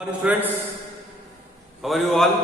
Morning students, how are you all?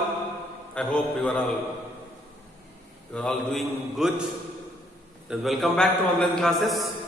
I hope you are all doing good. Then welcome back to online classes.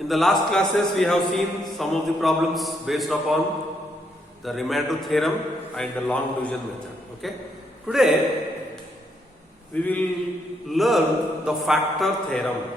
In the last classes we have seen some of the problems based upon the remainder theorem and the long division method. Okay. Today we will learn the factor theorem.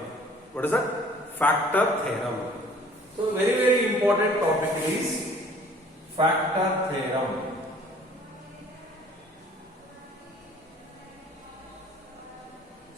What is that? Factor theorem. So very important topic is factor theorem.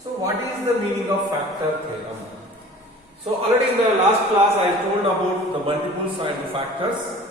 So what is the meaning of factor theorem? So already in the last class I told about the multiples and the factors.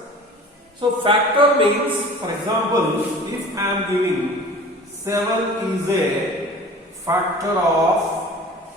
So factor means, for example, if I am giving 7 is a factor of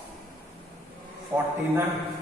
49.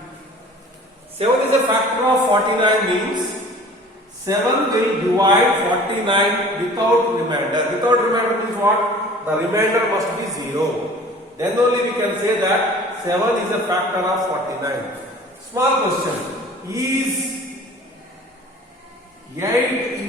7 is a factor of 49 means 7 will divide 49 without remainder. Without remainder means what? The remainder must be 0. Then only we can say that 7 is a factor of 49. Small question. Is 8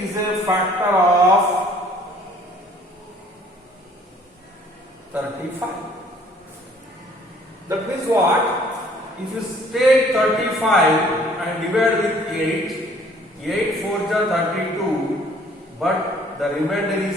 is a factor of 35? That means what? If you take 35 and divide with 8, 8 4 are 32, but the remainder is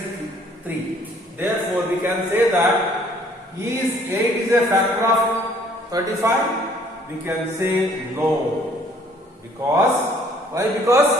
3. Therefore, we can say that is 8 is a factor of 35? We can say no. Because, why? Because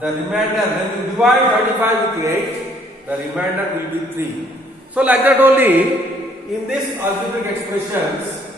the remainder, when you divide 35 with 8, the remainder will be 3. So, like that only, in this algebraic expressions,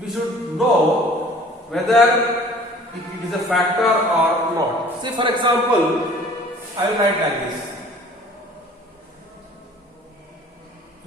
we should know whether it is a factor or not. See, for example, I will write like this.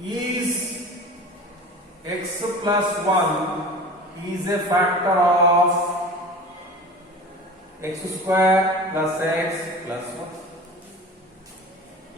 Is x plus 1 is a factor of x square plus x plus 1.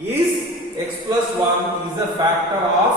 Is x plus 1 is a factor of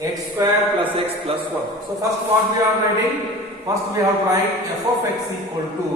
x square plus x plus 1. So first what we are writing? First we have to write f of x equal to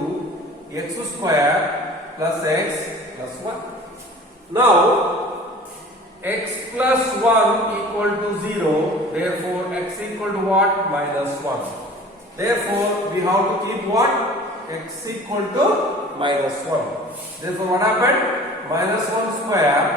x square plus x plus 1. Now x plus 1 equal to 0. Therefore x equal to what? Minus 1. Therefore we have to keep what? X equal to minus 1. Therefore what happened? Minus 1 square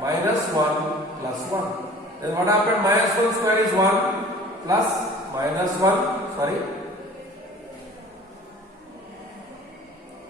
minus 1 plus 1. Then what happened? Minus 1 square is 1 plus minus 1. Sorry.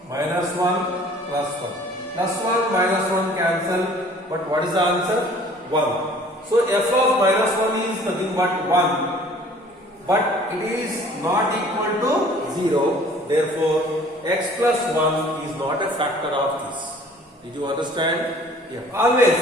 Minus 1 plus 1. Plus 1 minus 1 cancel. But what is the answer? 1. So f of minus 1 is nothing but 1. But it is not equal to 0. Therefore, x plus 1 is not a factor of this. Did you understand? Yeah. Always.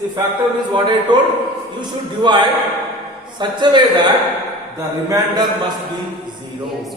See, factor means what I told. You should divide such a way that the remainder must be 0.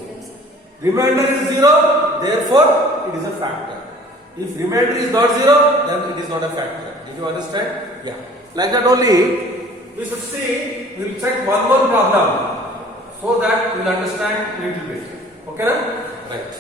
Remainder is 0, therefore it is a factor. If remainder is not 0, then it is not a factor. Did you understand? Yeah. Like that only, we should see, we will check one more problem so that we will understand little bit. Okay? Na? Right.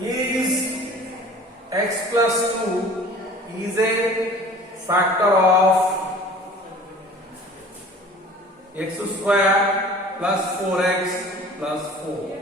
Is x plus 2 is a factor of x square plus 4x plus 4.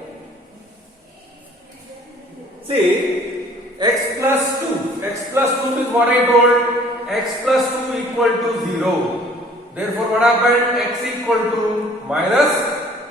See, x plus 2. X plus 2 is what I told. X plus 2 equal to 0. Therefore, what happened? X equal to minus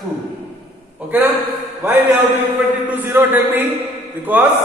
2. Okay na? Why we have to equal it to 0? Tell me. Because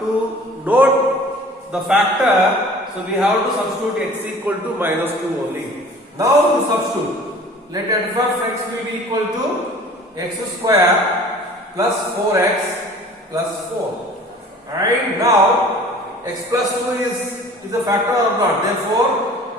to note the factor, so we have to substitute x equal to minus 2 only. Now to substitute. Let f of x will be equal to x square plus 4x plus 4. And now x plus 2 is a factor or not. Therefore,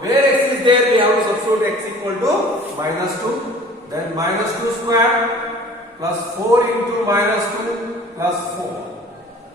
where x is there, we have to substitute x equal to minus 2. Then minus 2 square plus 4 into minus 2 plus 4.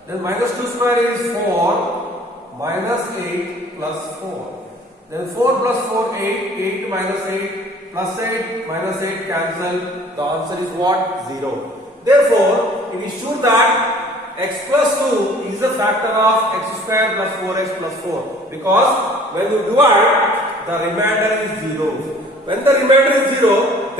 Then minus 2 square is 4 minus 8 plus 4. Then 4 plus 4, 8. 8 minus 8 plus 8 minus 8 cancel. The answer is what? 0. Therefore, it is sure that x plus 2 is a factor of x square plus 4x plus 4, because when you divide, the remainder is 0. When the remainder is 0,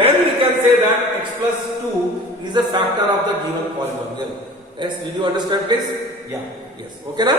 then we can say that x plus 2 is a factor of the given polynomial. Yes, did you understand please? Yeah, yes. Okay na?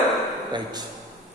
Right.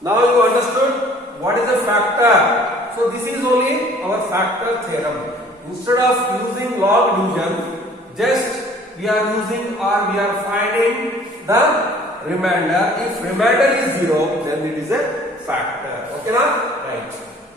Now you understood what is a factor. So this is only our factor theorem. Instead of using log division, just we are using or we are finding the remainder. If remainder is 0, then it is a factor. Okay na? Right.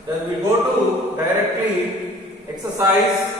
Then we go to directly exercise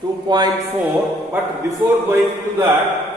2.4. But before going to that,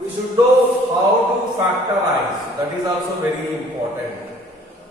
we should know how to factorize. That is also very important.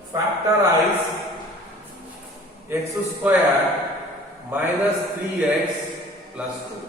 Factorize x square minus 3x plus 2.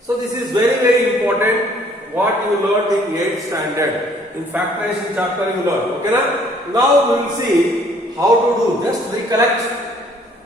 So this is very important, what you learned in 8th standard. In factorization chapter you learned. Okay na? Now we will see how to do. Just recollect.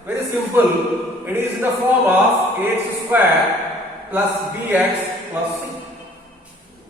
Very simple. It is in the form of ax square plus bx plus c.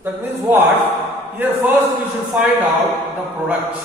That means what? Here first we should find out the product.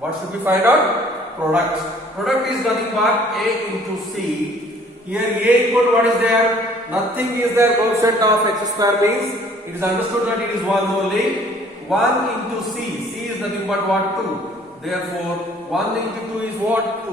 What should we find out? Product. Product is nothing but a into c. Here a equal to what is there? Nothing is there. Coefficient of x square means it is understood that it is 1 only. 1 into c. C is nothing but what? 2. Therefore 1 into 2 is what? 2.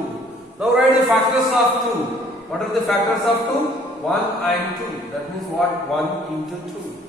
Now write the factors of 2. What are the factors of 2? 1 and 2. That means what? 1 into 2.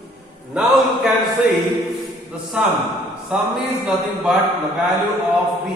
Now you can say the sum. Sum is nothing but the value of b.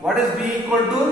What is b equal to?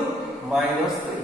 Minus 3.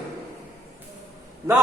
Now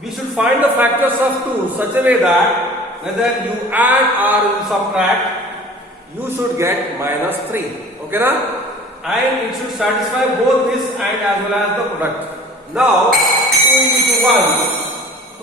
we should find the factors of 2 such a way that whether you add or you subtract, you should get minus 3. Okay na? And it should satisfy both this and as well as the product. Now 2 into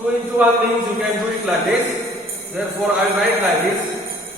1. 2 into 1 means you can do it like this. Therefore, I will write like this: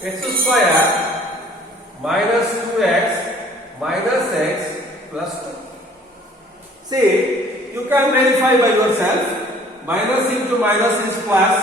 x square minus 2x minus x plus 2. See, you can verify by yourself. Minus into minus is plus.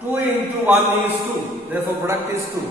2 into 1 is 2. Therefore, product is 2.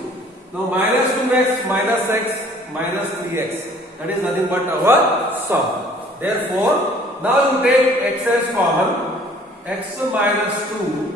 Now, minus 2x minus x minus 3x. That is nothing but our sum. Therefore, now you take x as common. X minus 2.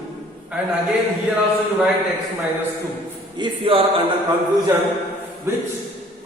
And again here also you write x minus 2. If you are under confusion which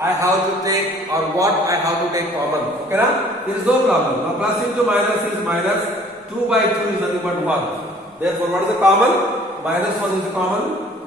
I have to take or what I have to take common, okay na? There is no problem. Now plus into minus is minus. 2 by 2 is nothing but 1. Therefore what is the common? Minus 1 is the common.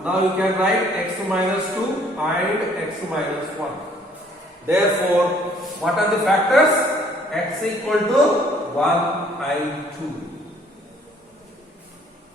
Now you can write x minus 2 and x minus 1. Therefore what are the factors? X equal to 1 and 2.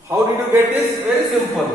How did you get this? Very simple.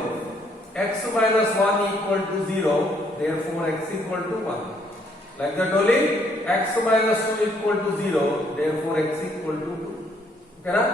X minus 1 equal to 0. Therefore, x equal to 1. Like that only. X minus 2 equal to 0. Therefore, x equal to 2. Okay na?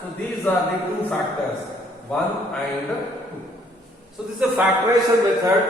So, these are the two factors. 1 and 2. So, this is a factorization method.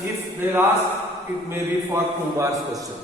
If they ask, it may be for 2 marks question.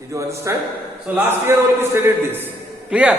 Did you understand? So, last year only we studied this. Clear?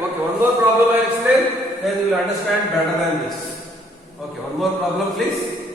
Okay, one more problem I explain. Then you will understand better than this. Okay, one more problem please.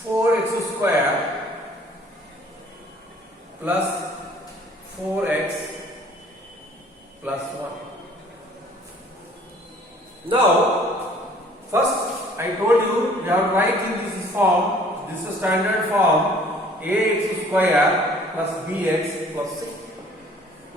(4x square plus 4x plus 1). Now, first I told you have to write in this form. This is standard form ax square plus bx plus c.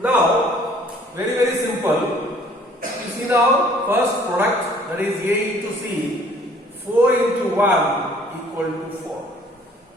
Now, very simple. You see now, first product, that is a into c. 4 into 1 equal to 4.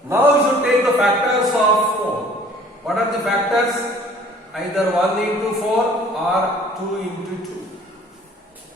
Now you should take the factors of 4. What are the factors? Either 1 into 4 or 2 into 2.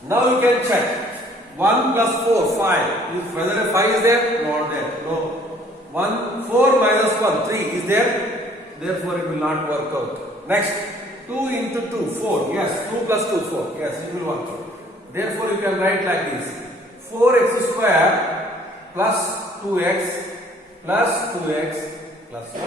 Now you can check. 1 plus 4, 5. If whether a 5 is there, not there. No. 4 minus 1, 3 is there. Therefore, it will not work out. Next, 2 into 2, 4. Yes, 2 plus 2, 4. Yes, it will work out. Therefore, you can write like this: 4x square plus 2x plus 2x plus 1.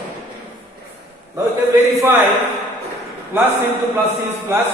Now you can verify. Plus into plus is plus,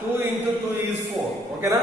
2 into 2 is 4. Okay na?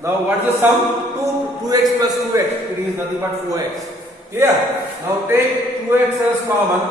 Now what is the sum? 2x plus 2x. It is nothing but 4x. Clear? Now take 2x as common.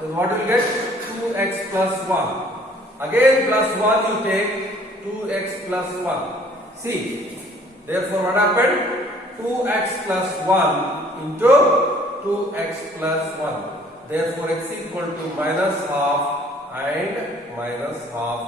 Then what will get? 2x plus 1. Again plus 1 you take 2x plus 1. See. Therefore what happened? 2x plus 1 into 2x plus 1. Therefore x equal to minus half and minus half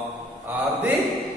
are the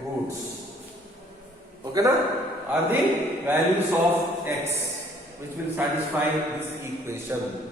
roots. Okay na? Are the values of x which will satisfy this equation.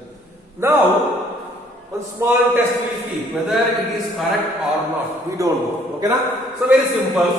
Now one small test will see whether it is correct or not. We don't know. Okay na? So very simple.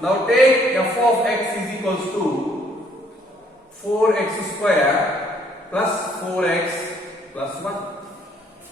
Now take f of x is equals to 4x square plus 4x plus 1.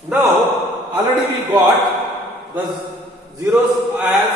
Now already we got the zeros as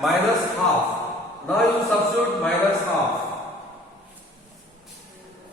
minus half. Now you substitute minus half.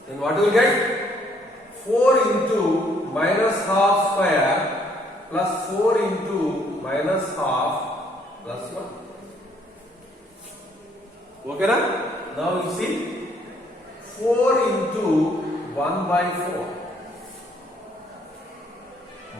Then what you will get? 4 into minus half square plus 4 into minus half plus 1. Okay na? Now you see 4 into 1 by 4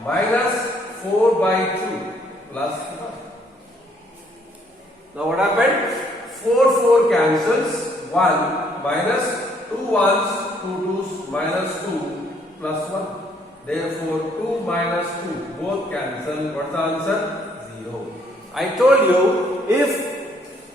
minus 4 by 2 plus 1. Now what happened? 4 cancels, 1 minus 2 ones, 2 2s minus 2 plus 1. Therefore 2 minus 2 both cancel. What's the answer? 0. I told you if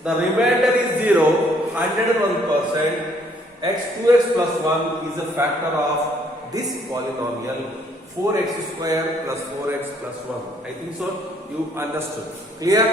the remainder is 0, 101%, x2x plus 1 is a factor of this polynomial 4x square plus 4x plus 1. I think so you understood. Clear?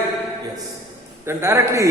Yes. Then directly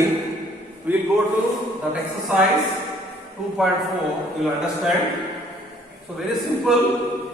we will go to that exercise 2.4. You will understand. So very simple.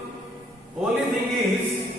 Only thing is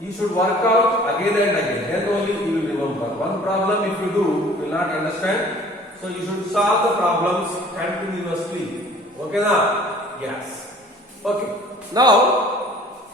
you should work out again and again. Then only you will remember. One problem if you do, you will not understand. So you should solve the problems continuously. Okay now? Yes. Okay. Now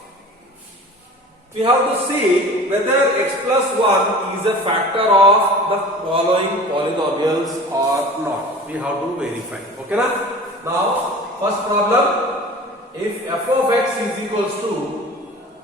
we have to see whether x plus 1 is a factor of the following polynomials or not. We have to verify. Okay na? Now first problem. If f of x is equals to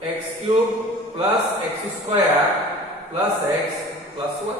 x cube plus x square plus x plus 1.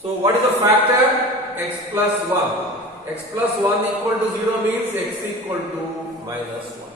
So what is the factor? X plus 1. X plus 1 equal to 0 means x equal to minus 1.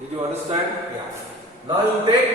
Did you understand? Yeah. Now you take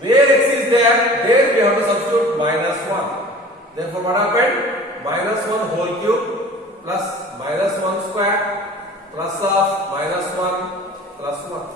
where x is there we have to substitute minus 1. Therefore what happened? Minus 1 whole cube plus minus 1 square plus of minus 1 plus 1.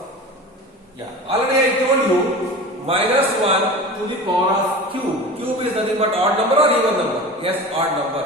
Yeah. Already I told you minus 1 to the power of cube. Cube is nothing but odd number or even number? Yes, odd number.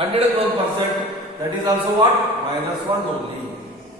101%. That is also what? Minus 1 only.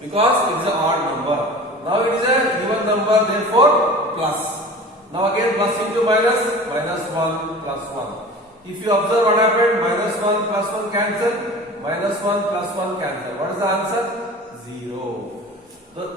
Because it is an odd number. Now it is a even number, therefore plus. Now again plus into minus, minus 1 plus 1. If you observe what happened, minus 1 plus 1 cancel, minus 1 plus 1 cancel. What is the answer? 0.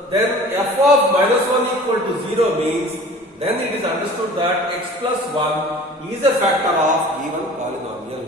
Then f of minus 1 equal to 0 means, then it is understood that x plus 1 is a factor of given polynomial.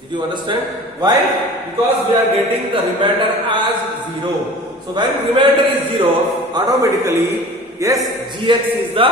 Did you understand? Why? Because we are getting the remainder as 0. So when remainder is 0, automatically, yes, gx is the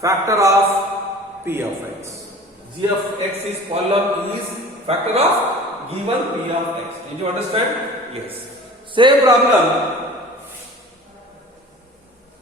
factor of p of x. G of x is polynomial is factor of given p of x. Did you understand? Yes. Same problem,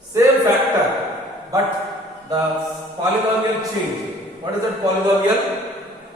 same factor, but the polynomial change. What is that polynomial?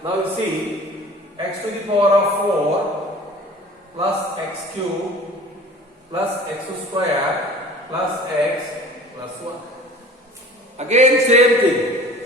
Now you see x to the power of 4 plus x cube plus x square plus x plus 1. Again same thing.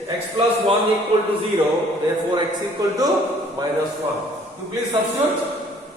X plus 1 equal to 0. Therefore x equal to minus 1. You please substitute.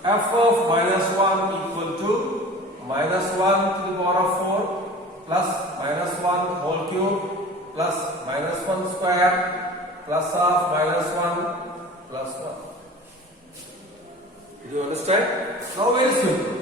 F of minus 1 equal to minus 1 to the power of 4 plus minus 1 whole cube plus minus 1 square plus of minus 1 plus 1. Do you understand? Now very simple.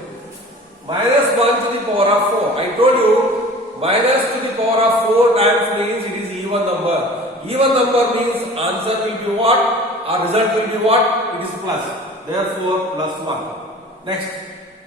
Minus 1 to the power of 4. I told you minus to the power of 4 times means it is even number. Even number means answer will be what? Our result will be what? It is plus. Therefore, plus 1. Next.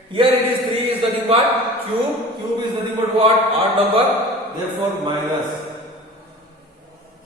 Here it is 3 is nothing but cube. Cube is nothing but what? Odd number. Therefore, minus.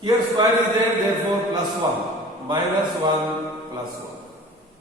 Here square is there. Therefore, plus 1. Minus 1 plus 1.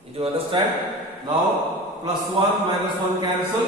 Did you understand? Now, plus 1 minus 1 cancel.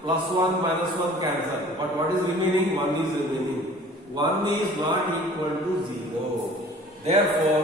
Plus 1 minus 1 cancel. But what is remaining? 1 is remaining. 1 is not equal to 0. Therefore,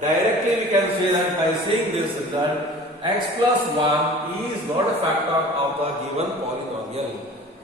directly we can say that by saying this result, x plus 1 is not a factor of the given polynomial.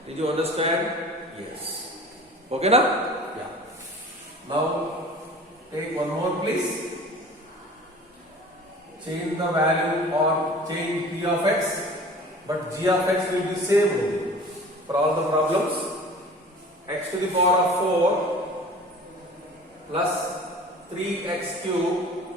Did you understand? Yes. Okay na? Yeah. Now, take one more please. Change the value or change p of x, but g of x will be same for all the problems. X to the power of 4 plus 3x cube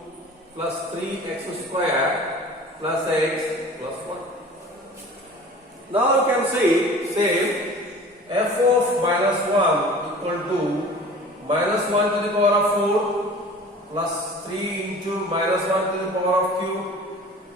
plus 3x square plus x plus 1. Now you can say f of minus 1 equal to minus 1 to the power of 4 plus 3 into minus 1 to the power of cube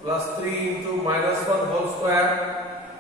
plus 3 into minus 1 whole square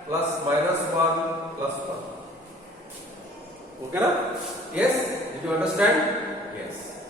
plus minus 1 plus 1. Okay na? Yes? Did you understand? Yes.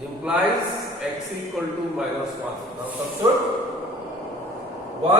It implies x equal to minus 1. Now substitute 1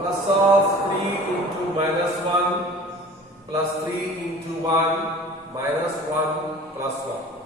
plus of 3 into minus 1 plus 3 into 1 minus 1 plus 1.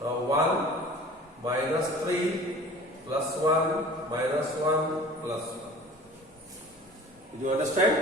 Now 1 minus 3 plus 1 minus 1 plus 1. Did you understand?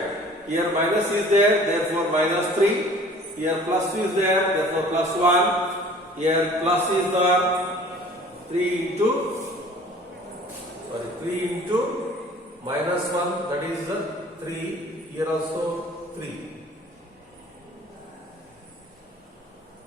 Here minus is there, therefore minus 3. Here plus is there, therefore plus 1. Here plus is there, 3 into minus 1, that is the 3. Here also 3.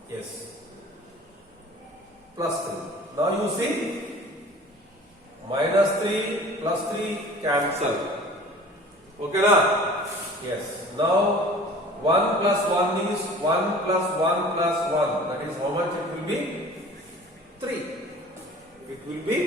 Yes. Plus 3. Now you see, minus 3 plus 3 cancel. Okay na? Yes. Now 1 plus 1 is 1 plus 1 plus 1. That is how much it will be? 3. It will be,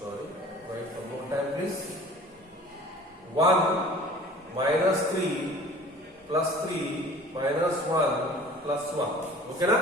sorry, write one more time please. 1 minus 3 plus 3 minus 1 plus 1. Okay na?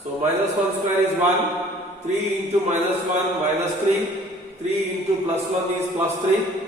So minus 1 square is 1. 3 into minus 1 minus 3. 3 into plus 1 is plus 3.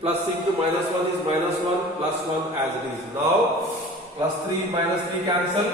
Plus into minus 1 is minus 1 plus 1 as it is. Now plus 3 minus 3 cancel.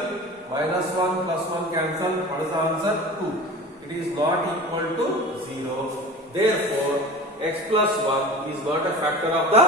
Minus 1 plus 1 cancel. What is the answer? 2. It is not equal to 0. Therefore, x plus 1 is not a factor of the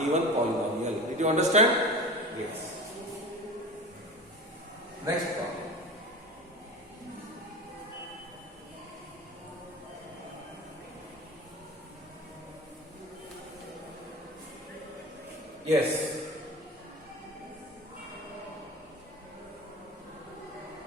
given polynomial. Did you understand? Yes. Next problem. Yes.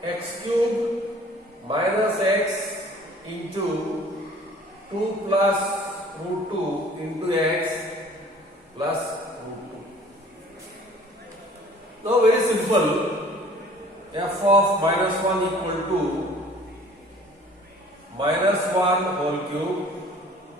X cube minus x into 2 plus root 2 into x plus root 2. Now very simple. F of minus 1 equal to minus 1 whole cube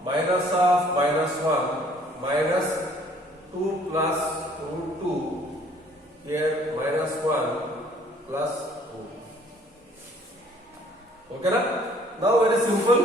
minus of minus 1 minus 2 plus root 2, here minus 1 plus root 2. Okay na? Now very simple,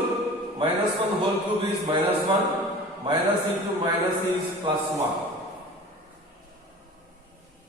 minus 1 whole cube is minus 1, minus into minus is plus 1.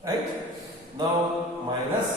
Right? Now minus,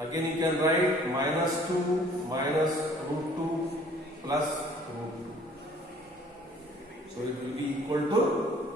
again you can write minus 2 minus root 2 plus root 2. So it will be equal to,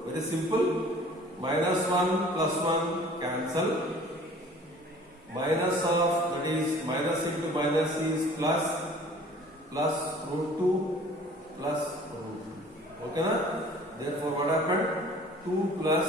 very simple, minus 1 plus 1 cancel, minus of, that is minus into minus is plus, plus root 2 plus root 2. Okay na? Therefore what happened? 2 plus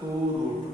2 root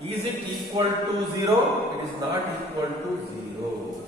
2. Is it equal to 0? It is not equal to 0.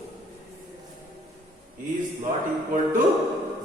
Is not equal to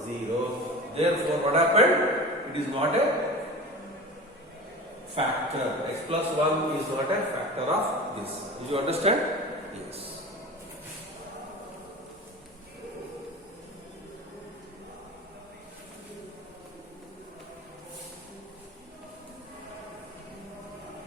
0. Therefore what happened? It is not a factor. X plus 1 is not a factor of this. Do you understand? Yes.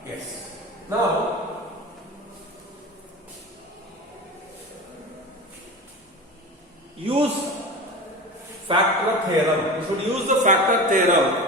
Yes. Now, use factor theorem. You should use the factor theorem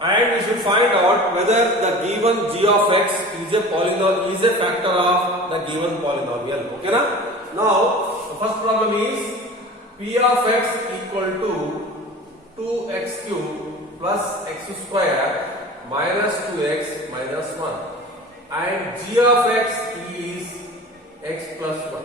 and we should find out whether the given g of x is a polynomial, is a factor of the given polynomial. Okay na? Now, the first problem is p of x equal to 2x cube plus x square minus 2x minus 1 and g of x is x plus 1.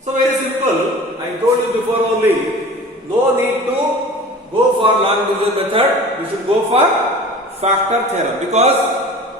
So very simple, I told you before only, no need to go for long division method, we should go for factor theorem, because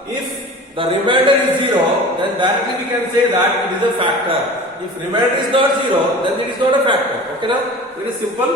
if the remainder is 0, then directly we can say that it is a factor. If remainder is not 0, then it is not a factor. Okay na? Very simple.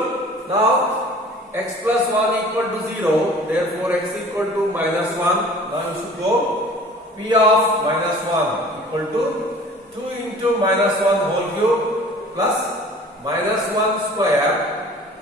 Now x plus 1 equal to 0, therefore x equal to minus 1. Now you should go p of minus 1 equal to 2 into minus 1 whole cube plus minus 1 square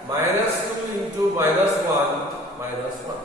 minus 2 into minus 1 minus 1.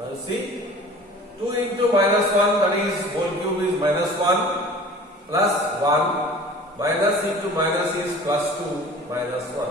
Now you see 2 into minus 1, that is whole cube is minus 1 plus 1 minus into minus is plus 2 minus 1.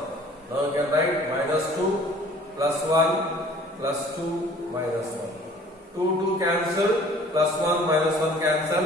Now you can write minus 2 plus 1 plus 2 minus 1. 2 cancel, plus 1 minus 1 cancel.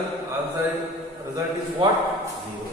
Result is what? 0.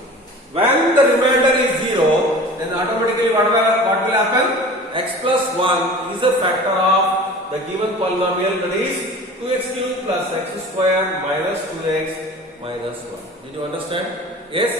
When the remainder is 0, then automatically what will happen? X plus 1 is a factor of the given polynomial, that is 2x cube plus x square minus 2x minus 1. Did you understand? Yes?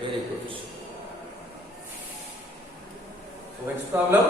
Very good. So next problem.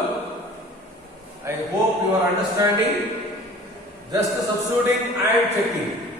I hope you are understanding. Just substituting and checking.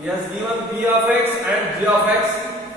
He has given p of x and g of x.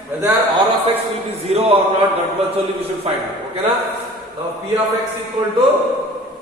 Whether r of x will be 0 or not, that much only we should find out. Okay na? Now p of x equal to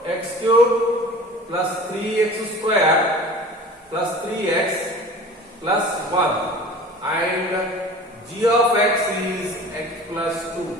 x cube plus 3x square plus 3x plus 1 and g of x is x plus 2.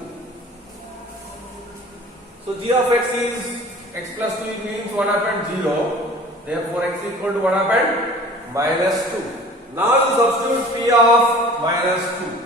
So g of x is x plus 2, it means what happened? 0. Therefore x equal to what happened? Minus 2. Now you substitute p of minus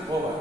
2 over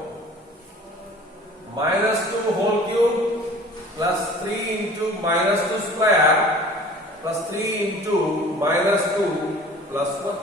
minus 2 whole cube plus 3 into minus 2 square plus 3 into minus 2 plus 1.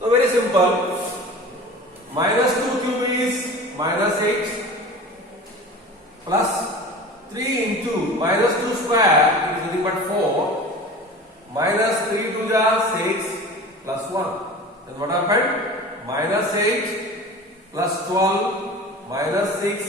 So very simple. Minus 2 cube is minus 8 plus 3 into minus 2 square is nothing but 4 minus 3 to the 6 plus 1. Then what happened? Minus 8 plus 12 minus 6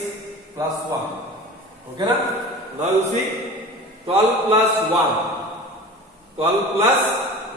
plus 1. Okay na? Now you see 12 plus 1. 12 plus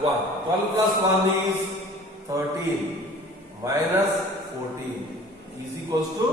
1. 12 plus 1 is 13 minus 14 is equals to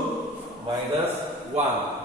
minus 1.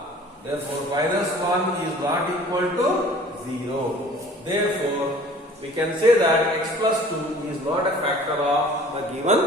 Therefore, minus 1 is not equal to 0. Therefore, we can say that x plus 2 is not a factor of the given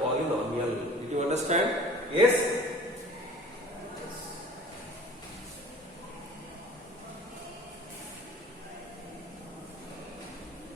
polynomial. Did you understand? Yes?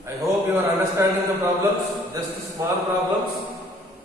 I hope you are understanding the problems, just small problems.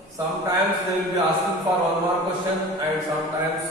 Sometimes they will be asking for 1 mark question and sometimes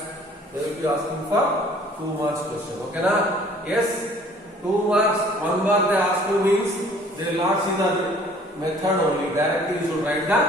they will be asking for 2 marks question. Okay na? Yes? 2 marks, 1 mark they ask you means they will not see the method only. Directly you should write the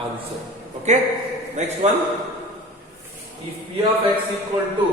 answer. Okay? Next one. If p of x equal to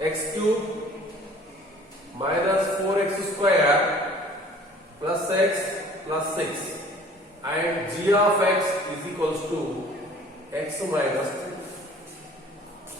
x cube minus 4x square plus x plus 6 and g of x is equals to x minus 3.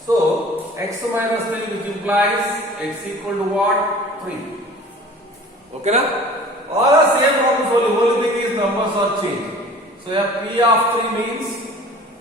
So x minus 3 which implies x equal to what? 3. Okay na? All are same problems, only thing is numbers are changed. So here p of 3 means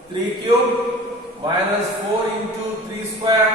3 cube minus 4 into 3 square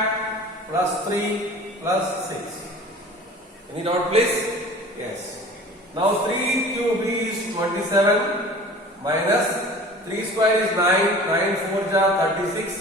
plus 3 plus 6. Any doubt please? Yes. Now 3 cube is 27 minus 3 square is 9, 9 4 ja 36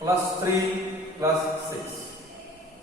plus 3 plus 6.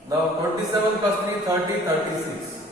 Now 27 plus 3 30, 36.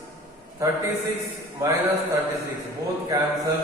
36 minus 36 both cancel.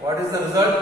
What is the result?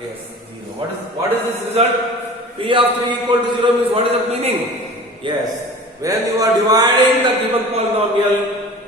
Yes, 0. What is this result? P of 3 equal to 0 means what is the meaning? Yes, when you are dividing the given polynomial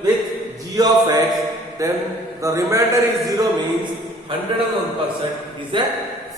with g of x, then the remainder is 0 means 101% is a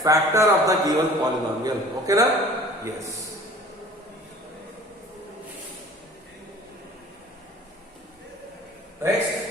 factor of the given polynomial. Okay na? Yes. Next.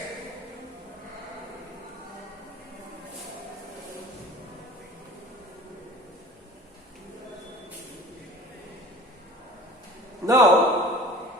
Now,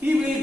he will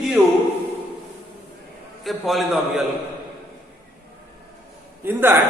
give a polynomial in that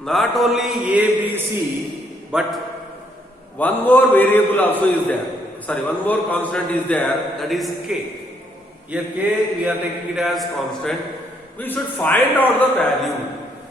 not only a, b, c, but one more variable also is there. Sorry, one more constant is there, that is k. Here k we are taking it as constant. We should find out the value.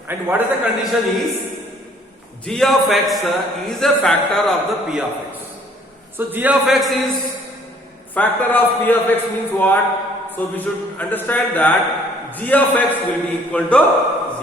And what is the condition is g of x is a factor of the p of x. So g of x is factor of p of x means what? So we should understand that g of x will be equal to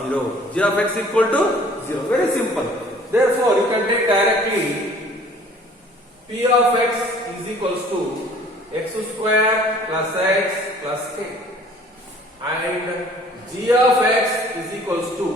0. G of x equal to 0. Very simple. Therefore, you can take directly p of x is equals to x square plus x plus k. And g of x is equals to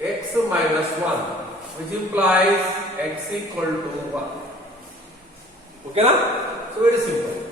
x minus 1, which implies x equal to 1. Okay na? So very simple.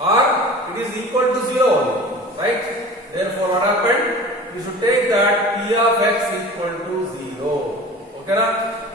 Or it is equal to 0 only, right? Therefore what happened? We should take that p of x equal to 0. Okay na?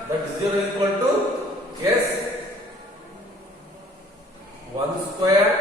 That 0 equal to, yes, 1 square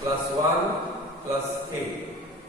plus 1 plus k.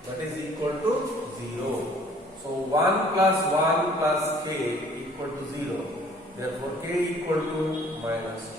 That is equal to 0. So 1 plus 1 plus k equal to 0. Therefore k equal to minus 2.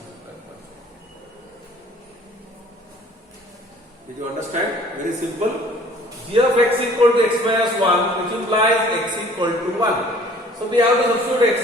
Did you understand? Very simple. G of x equal to x minus 1, which implies x equal to 1. So we have to substitute x.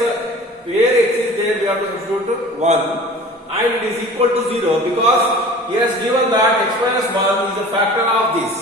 Where x is there, we have to substitute 1. And it is equal to 0 because he has given that x minus 1 is a factor of this.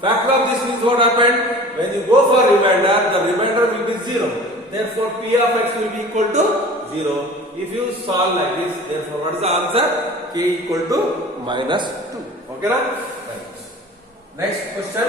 Factor of this means what happened? When you go for remainder, the remainder will be 0. Therefore, p of x will be equal to 0. If you solve like this, therefore, what is the answer? K equal to minus 2. Okay na? Right. Next question.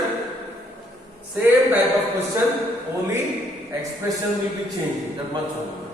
Same type of question, only expression will be changing. That much only.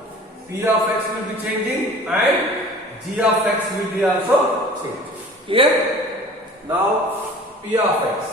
P of x will be changing and g of x will be also changing. Clear? Now, p of x.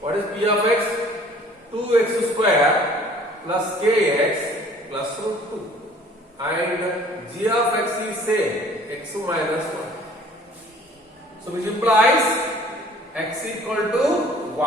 What is p of x? 2x square plus kx plus root 2. And g of x is same, x minus 1. So which implies x equal to 1.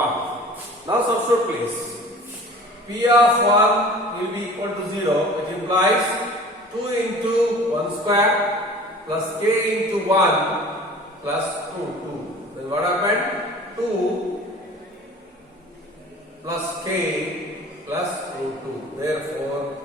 Now substitute please. P of 1 will be equal to 0, which implies 2 into 1 square plus k into 1 plus root 2. Then what happened? 2 plus k plus root 2. Therefore,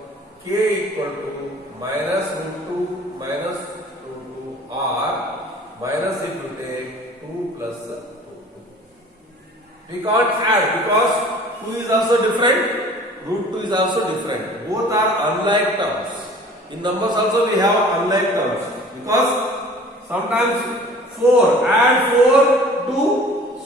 k equal to minus root 2 minus root 2 or minus if you take 2 plus root 2. We can't add because 2 is also different, root 2 is also different. Both are unlike terms. In numbers also we have unlike terms because sometimes 4, add 4 to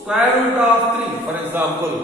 square root of 3 for example.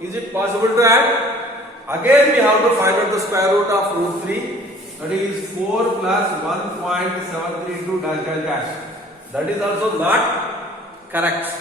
Is it possible to add? Again we have to find out the square root of root 3, that is 4 plus 1.732 dash dash dash. That is also not correct.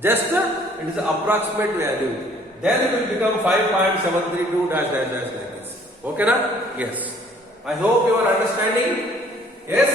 Just it is approximate value. Then it will become 5.732 dash dash dash like this. Okay na? Yes. I hope you are understanding. Yes?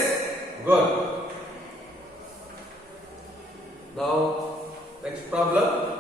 Good. Now, next problem.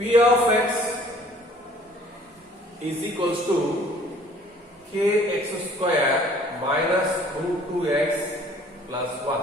P of x is equals to kx square minus root 2x plus 1.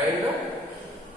And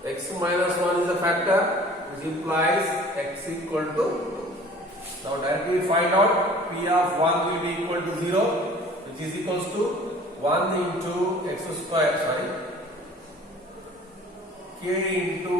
x minus 1 is a factor, which implies x equal to, now directly find out P of 1 will be equal to 0, which is equals to 1 into x square, k into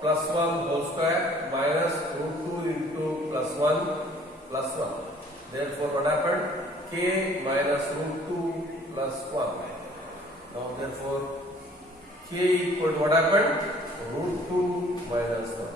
plus 1 whole square minus root 2 into plus 1 plus 1. Therefore, what happened? K minus root 2 plus 1. Now, therefore, k equal to what happened? Root 2 minus 1.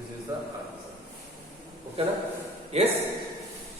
This is the answer. Okay, na? Yes?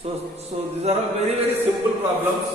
So these are all very, very simple problems.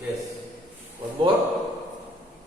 Yes. One more.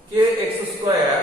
Kx square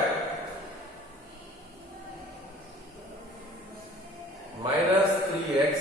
minus 3x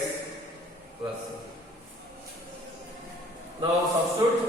plus. Now substitute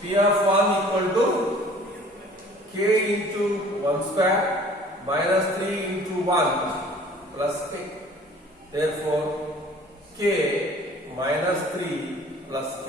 P of 1 equal to k into 1 square minus 3 into 1 plus k. Therefore, k minus 3 plus k.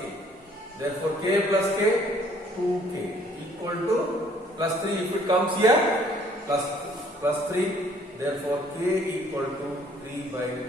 Therefore, k plus k, 2k equal to plus 3. If it comes here, plus 3. Therefore, k equal to 3 by 2.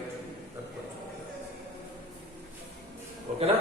Okay, na?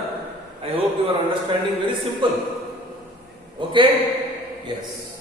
I hope you are understanding. Very simple. Okay? Yes.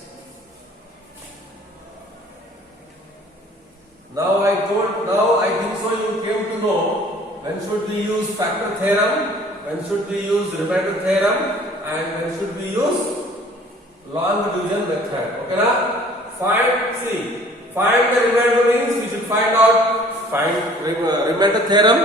Now I think so you came to know when should we use factor theorem, when should we use remainder theorem, and when should we use long division method. Okay, na? Find the remainder means we should find remainder theorem.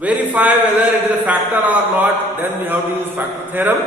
Verify whether it is a factor or not, then we have to use factor theorem.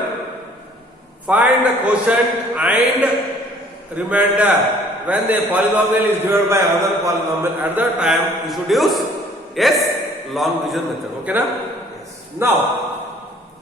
Find the quotient and remainder when a polynomial is divided by another polynomial. At that time we should use long division method. Okay, na? Yes. Now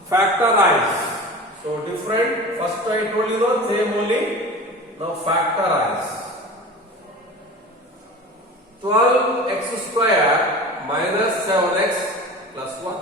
factorize. So different. First I told you the same only. Now factorize. 12x square minus 7x plus 1.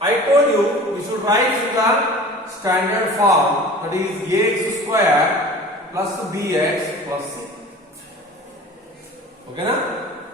I told you we should write in the standard form, that is ax square plus bx plus c. Okay, na?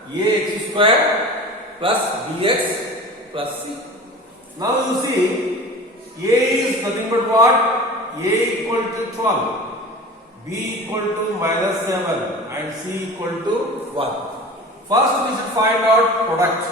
Ax square plus bx plus c. Now you see, a is nothing but what? A equal to 12, b equal to minus 7 and c equal to 1. First we should find out product.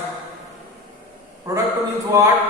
Product means what?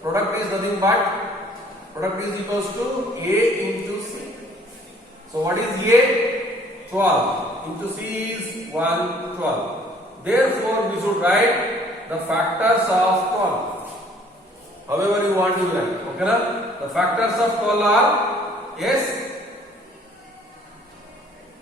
Product is nothing but, product is equals to a into c. So what is a? 12 into c is 1, 12. Therefore we should write the factors of 12. However you want to write. Okay, na? The factors of 12 are, yes,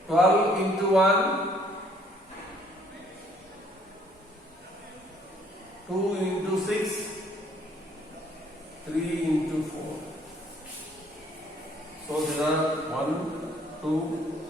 12 into 1, 2 into 6, 3 into 4. So these are 1, 2,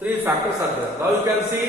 3. 3 factors are there. Now you can see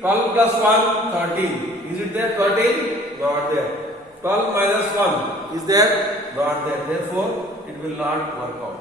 12 plus 1, 13. Is it there? 13? Not there. 12 minus 1 is there? Not there. Therefore, it will not work out.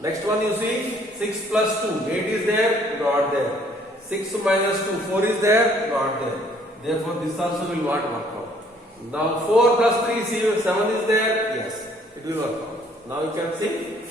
Next one you see 6 plus 2. 8 is there? Not there. 6 minus 2. 4 is there? Not there. Therefore, this also will not work out. Now 4 plus 3, 7 is there? Yes, it will work out. Now you can see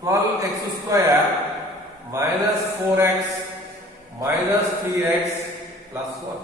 12x square minus 4x minus 3x plus 1.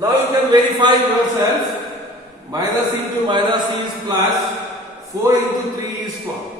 Now you can verify yourself. Minus into minus is plus, 4 into 3 is 12.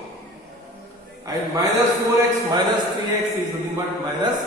And minus 4x minus 3x is nothing but minus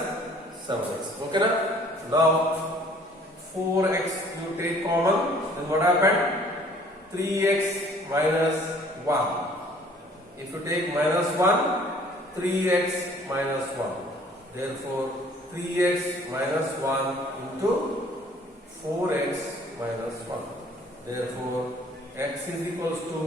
7x. Okay, na? Now 4x you take common, then what happened? 3x minus 1. If you take minus 1, 3x minus 1. Therefore 3x minus 1 into 4x minus 1. Therefore, x is equals to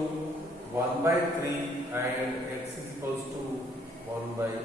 1 by 3 and x is equals to 1 by 2.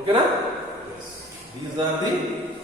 Okay na? Yes. These are the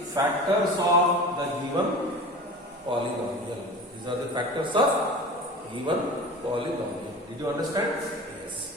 factors of the given polynomial. These are the factors of given polynomial. Did you understand? Yes.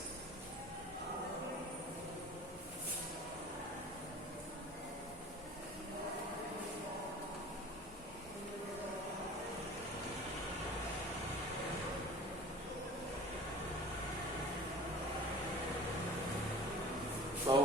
Now,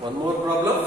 one more problem.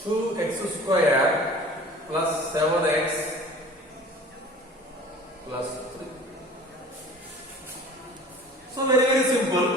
2x square plus 7x plus 3. So very simple.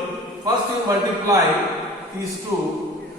First you multiply these two.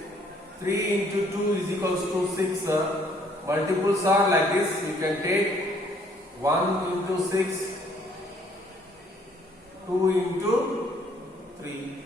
3 into 2 is equals to 6. Multiples are like this. You can take 1 into 6, 2 into 3.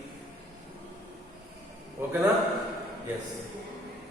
Okay na? Yes.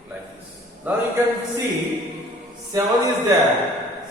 Like this. Now you can see 7 is there.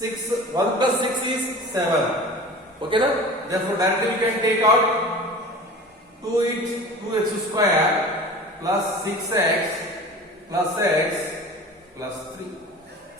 1 plus 6 is 7. Okay na? Therefore directly you can take out 2x square plus 6x plus x plus 3.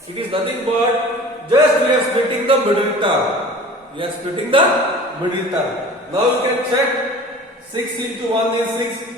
It is nothing but just we are splitting the middle term. We are splitting the middle term. Now you can check 6 into 1 is 6.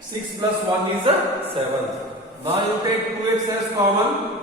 6 plus 1 is 7. Now you take 2x as common.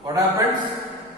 What happens?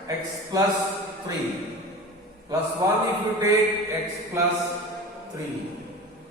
X plus 3 plus 1 if you take x plus 3.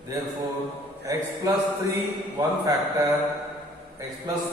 Therefore, x plus 3 one factor. X plus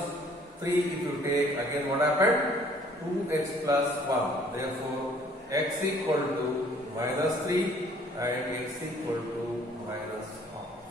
3 if you take again what happened? 2x plus 1. Therefore, x equal to minus 3 and x equal to minus half.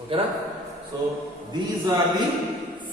Okay na? So these are the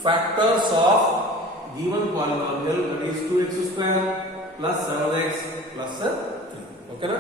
factors of given polynomial, that is 2x square plus 7x plus 3. Okay na?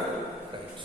Correct.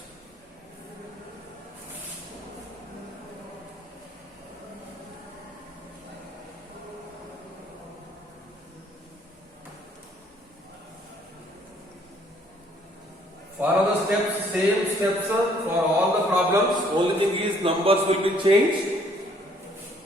Follow the steps, same steps for all the problems. Only thing is numbers will be changed.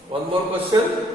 One more question.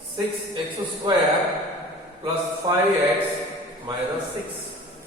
6x square plus 5x minus 6.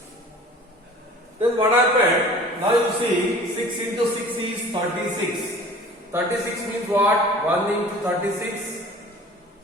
Then what happened? Now you see 6 into 6 is 36. 36 means what? 1 into 36,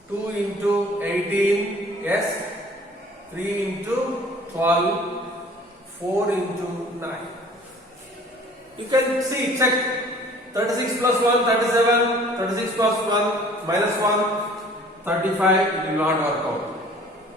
2 into 18, yes, 3 into 12, 4 into 9. You can see, check. 36 plus 1, 37, 36 plus 1, minus 1, 35, it will not work out.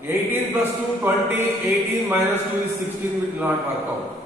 18 plus 2, 20, 18 minus 2 is 16, it will not work out.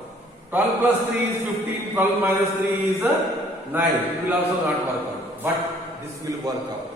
12 plus 3 is 15, 12 minus 3 is 9, it will also not work out. But this will work out.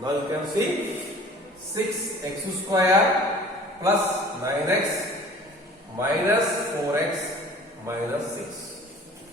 Now you can see 6x square plus 9x minus 4x minus 6.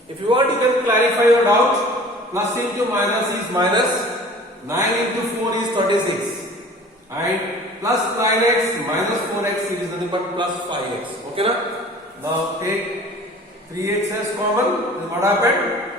If you want, you can clarify your doubt. Plus into minus is minus. 9 into 4 is 36. And plus 9x minus 4x, it is nothing but plus 5x. Okay na? Now take 3x as common. Then what happened?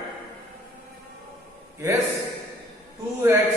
Yes, 2x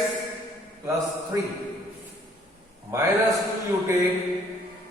plus 3. Minus 2 you take,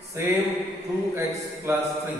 same 2x plus 3.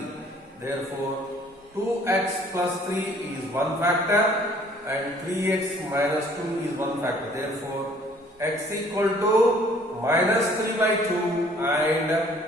Therefore, 2x plus 3 is one factor and 3x minus 2 is one factor. Therefore, x equal to minus 3 by 2 and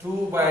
2 by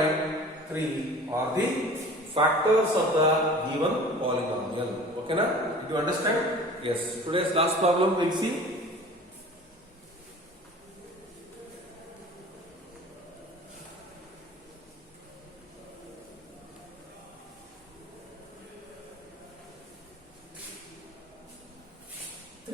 3 are the factors of the given polynomial. Okay na? Did you understand? Yes. Today's last problem we'll see.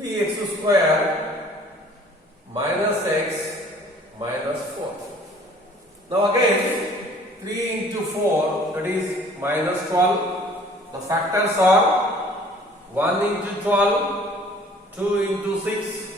X square minus x minus 4. Now again 3 into 4, that is minus 12. The factors are 1 into 12 2 into 6,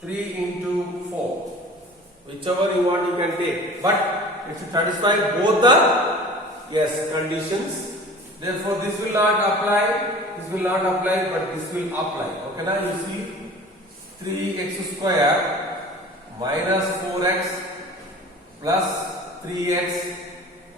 3 into 4. Whichever you want you can take, but it should satisfy both the conditions. Therefore this will not apply, but this will apply. Okay, now you see 3x square minus 4x plus 3x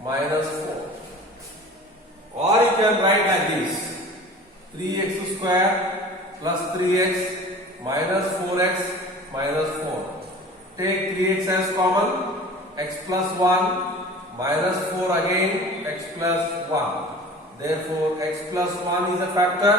minus 4. Or you can write like this: 3x square plus 3x minus 4x minus 4. Take 3x as common, x plus 1 minus 4 again, x plus 1. Therefore x plus 1 is a factor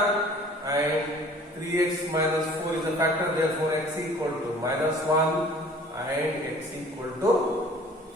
and 3x minus 4 is a factor. Therefore x equal to minus 1 and x equal to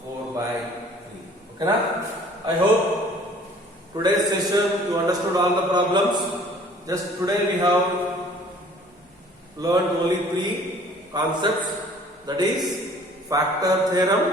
4 by 3. Okay na? I hope today's session you understood all the problems. Just today we have learned only 3 concepts, that is factor theorem,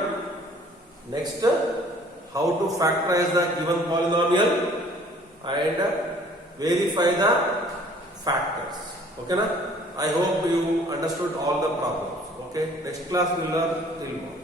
next how to factorize the given polynomial, and verify the factors. Okay na? I hope you understood all the problems. Okay, next class we will learn till more.